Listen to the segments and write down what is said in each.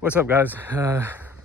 What's up, guys?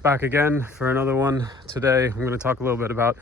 Back again for another one. Today I'm going to talk a little bit about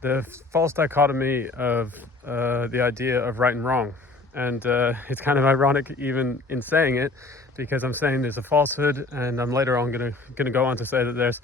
the false dichotomy of the idea of right and wrong. And it's kind of ironic even in saying it, because I'm saying there's a falsehood, and I'm later on going to go on to say that there's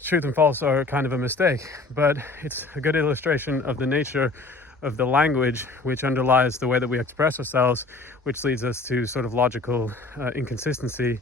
truth and false are kind of a mistake. But it's a good illustration of the nature of the language which underlies the way that we express ourselves, which leads us to sort of logical inconsistency,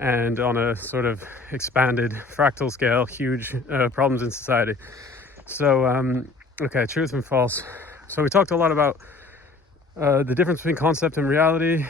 and on a sort of expanded fractal scale, huge problems in society. So, okay, truth and false. So we talked a lot about the difference between concept and reality,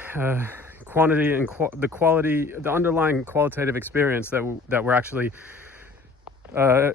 quantity and the quality, the underlying qualitative experience that we're actually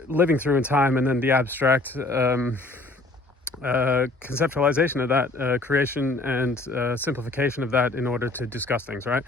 living through in time, and then the abstract conceptualization of that, creation and simplification of that in order to discuss things, right?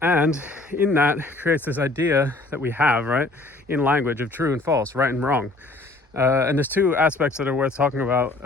And in that creates this idea that we have, right, in language of true and false, right and wrong. And there's two aspects that are worth talking about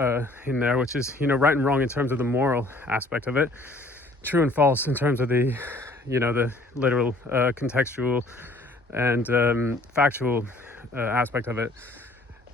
in there, which is, right and wrong in terms of the moral aspect of it, true and false in terms of the, the literal, contextual and factual aspect of it.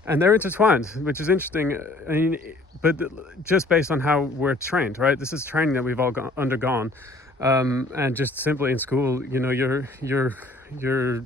And they're intertwined, which is interesting. I mean, but just based on how we're trained, right? This is training that we've all undergone. And just simply in school, you're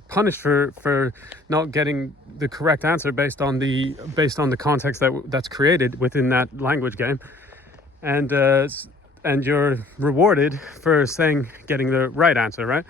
punished for not getting the correct answer based on the context that's created within that language game, and you're rewarded for getting the right answer, right?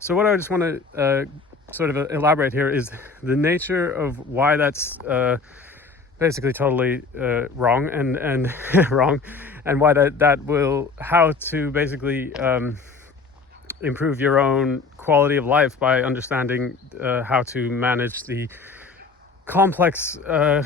So what I just want to sort of elaborate here is the nature of why that's basically totally wrong and wrong. And why that will, how to basically improve your own quality of life by understanding how to manage the complex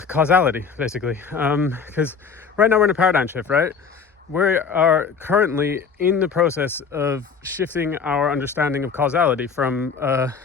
causality, basically. Because right now we're in a paradigm shift, right? We are currently in the process of shifting our understanding of causality from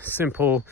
simple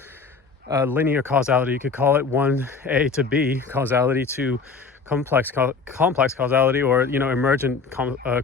linear causality, you could call it 1A to B causality, to complex causality, or emergent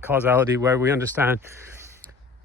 causality, where we understand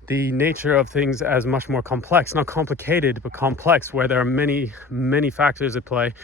the nature of things as much more complex, not complicated but complex, where there are many factors at play,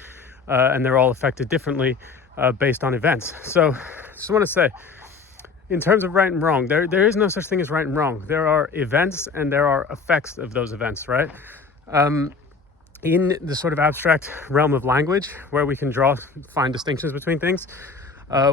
and they're all affected differently based on events. So just want to say, in terms of right and wrong, there is no such thing as right and wrong. There are events and there are effects of those events, right? In the sort of abstract realm of language, where we can draw fine distinctions between things,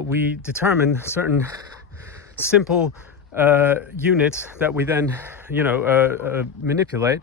we determine certain simple units that we then manipulate,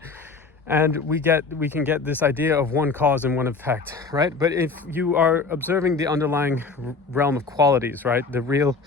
and we can get this idea of one cause and one effect, right? But if you are observing the underlying realm of qualities, right, the real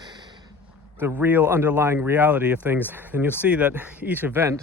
underlying reality of things, then you'll see that each event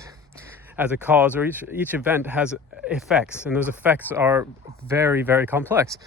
as a cause, or each event has effects, and those effects are very, very complex.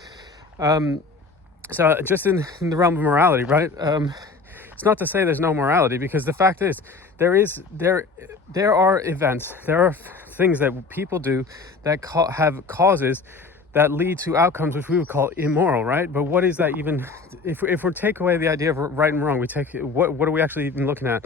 So just in the realm of morality, right? It's not to say there's no morality, because the fact is there are events, there are things that people do that have causes that lead to outcomes which we would call immoral, right? But what is that even? If we take away the idea of right and wrong, we take what are we actually even looking at?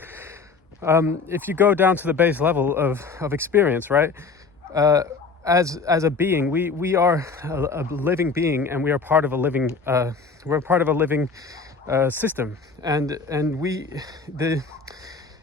If you go down to the base level of experience, right? As a being, we are a living being, and we are part of a living system, and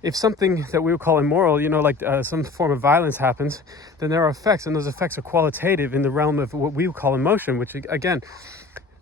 if something that we would call immoral, like some form of violence happens, then there are effects, and those effects are qualitative in the realm of what we would call emotion, which again,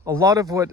a lot of what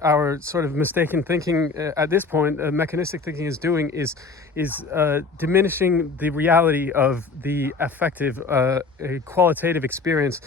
our sort of mistaken thinking at this point, mechanistic thinking, is doing is diminishing the reality of the affective, qualitative experience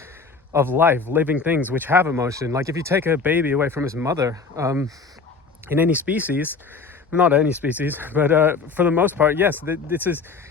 of life, living things which have emotion. Like if you take a baby away from his mother, in any species, not any species, but for the most part, yes,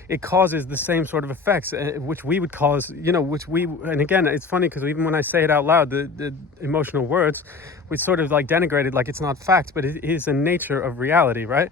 it causes the same sort of effects, which we would cause, and again, it's funny because even when I say it out loud, the emotional words, we sort of like denigrate it like it's not fact, but it is a nature of reality, right?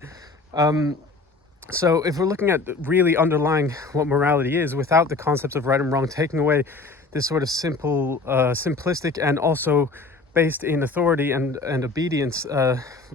So if we're looking at really underlying what morality is, without the concepts of right and wrong, taking away this sort of simplistic and also based in authority and obedience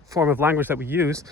form of language that we use,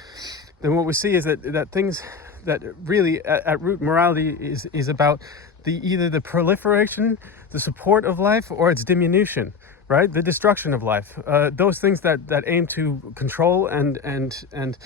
then what we see is that things that really at root morality is about either the proliferation, the support of life, or its diminution, right? The destruction of life. Those things that aim to control and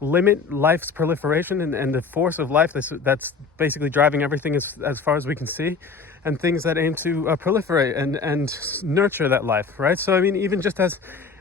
limit life's proliferation and the force of life that's basically driving everything as far as we can see, and things that aim to proliferate and nurture that life, right? So I mean, even just as,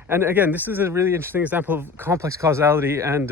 and again, this is a really interesting example of complex causality and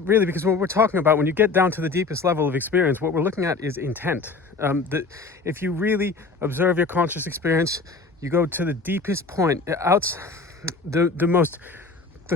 really, because what we're talking about, when you get down to the deepest level of experience, what we're looking at is intent. If you really observe your conscious experience, you go to the deepest point, the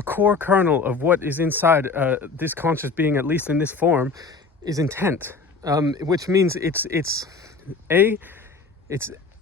core kernel of what is inside this conscious being, at least in this form, is intent, which means it's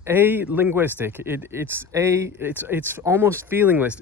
linguistic. It's almost feelingless.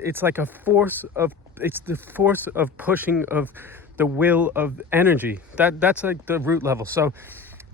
It's like a force of. It's the force of pushing of the will of energy. That's like the root level. So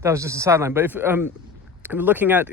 that was just a sideline. But if I'm looking at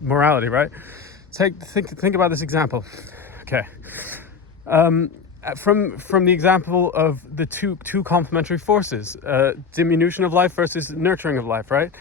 morality, right? Think about this example. Okay. From the example of the two complementary forces, diminution of life versus nurturing of life, right?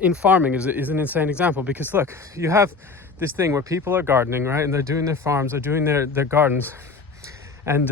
In farming is an insane example, because look, you have this thing where people are gardening, right? And they're doing their farms, they're doing their gardens, and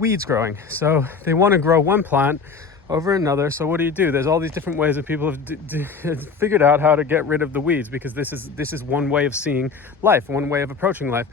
weeds growing. So they want to grow one plant over another. So what do? There's all these different ways that people have figured out how to get rid of the weeds, because this is one way of seeing life, one way of approaching life.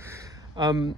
So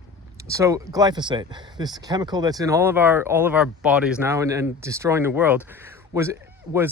glyphosate, this chemical that's in all of our bodies now and destroying the world, was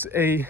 an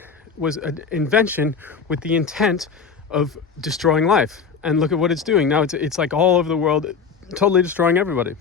invention with the intent of destroying life. And look at what it's doing now. It's like all over the world, totally destroying everybody.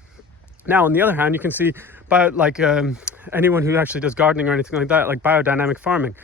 Now, on the other hand, you can see anyone who actually does gardening or anything like that, like biodynamic farming,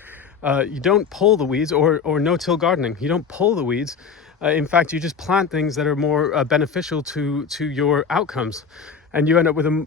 you don't pull the weeds, or no-till gardening. You don't pull the weeds. In fact, you just plant things that are more beneficial to your outcomes, and you end up with on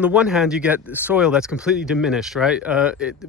the one hand, you get soil that's completely diminished, right?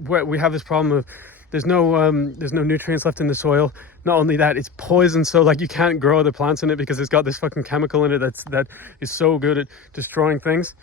We have this problem of there's no nutrients left in the soil. Not only that, it's poison, so like you can't grow other plants in it because it's got this fucking chemical in it that is so good at destroying things.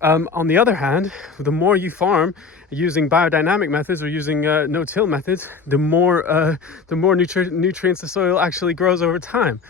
On the other hand, the more you farm using biodynamic methods or using no-till methods, the more nutrients the soil actually grows over time.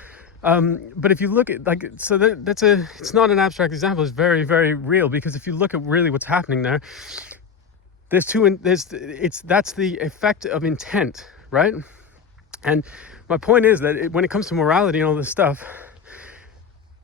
But if you look at it's not an abstract example. It's very, very real, because if you look at really what's happening there, that's the effect of intent, right? And my point is that when it comes to morality and all this stuff,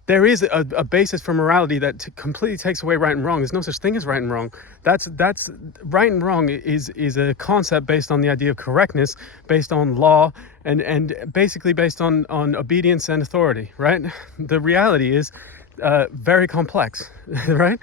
there is a basis for morality that completely takes away right and wrong. There's no such thing as right and wrong. That's right and wrong is a concept based on the idea of correctness, based on law, and basically based on obedience and authority, right? The reality is very complex, right?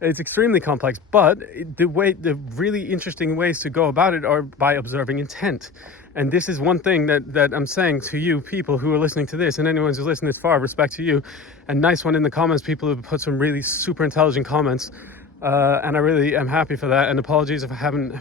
It's extremely complex, but the really interesting ways to go about it are by observing intent. And this is one thing that I'm saying to you people who are listening to this, and anyone who's listening this far, respect to you. And nice one in the comments, people who put some really super intelligent comments. And I really am happy for that. And apologies if I haven't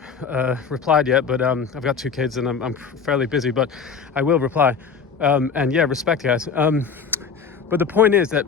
replied yet, but I've got 2 kids and I'm fairly busy, but I will reply. And yeah, respect, guys. But the point is that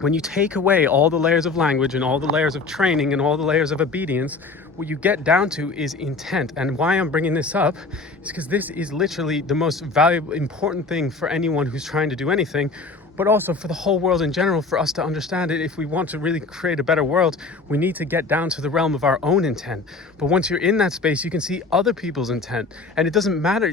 when you take away all the layers of language and all the layers of training and all the layers of obedience, what you get down to is intent. And why I'm bringing this up is because this is literally the most valuable, important thing for anyone who's trying to do anything, but also for the whole world in general, for us to understand it. If we want to really create a better world, we need to get down to the realm of our own intent. But once you're in that space, you can see other people's intent. And it doesn't matter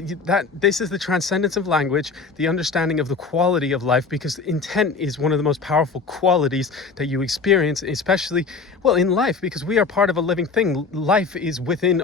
that this is the transcendence of language, the understanding of the quality of life, because intent is one of the most powerful qualities that you experience, especially, well, in life, because we are part of a living thing. Life is within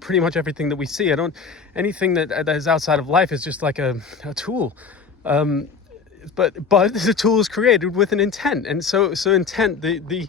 pretty much everything that we see. Anything that is outside of life is just like a tool. But the tool is created with an intent, and so intent, the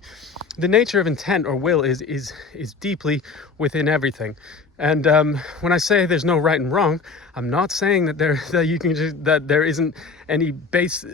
nature of intent or will is deeply within everything. And when I say there's no right and wrong, I'm not saying that there isn't any base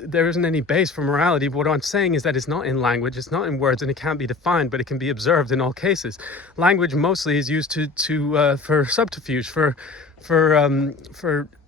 for morality. But what I'm saying is that it's not in language, it's not in words, and it can't be defined, but it can be observed in all cases. Language mostly is used for subterfuge, for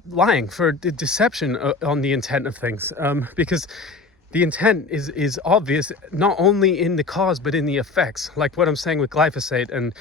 lying, for deception on the intent of things, because the intent is obvious, not only in the cause but in the effects, like what I'm saying with glyphosate and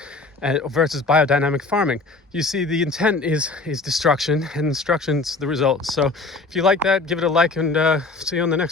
versus biodynamic farming. You see, the intent is destruction, and destruction's the result. So if you like that, give it a like, and see you on the next